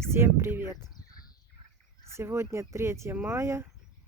Всем привет! Сегодня 3 мая.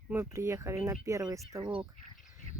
Мы приехали на первый ставок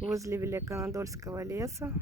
возле Великоанадольского леса.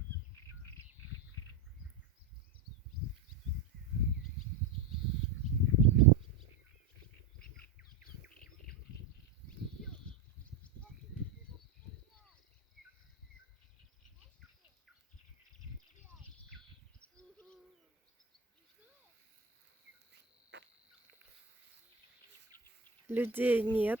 Людей нет.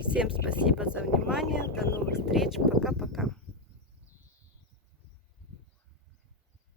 Всем спасибо за внимание. До новых встреч. Пока-пока.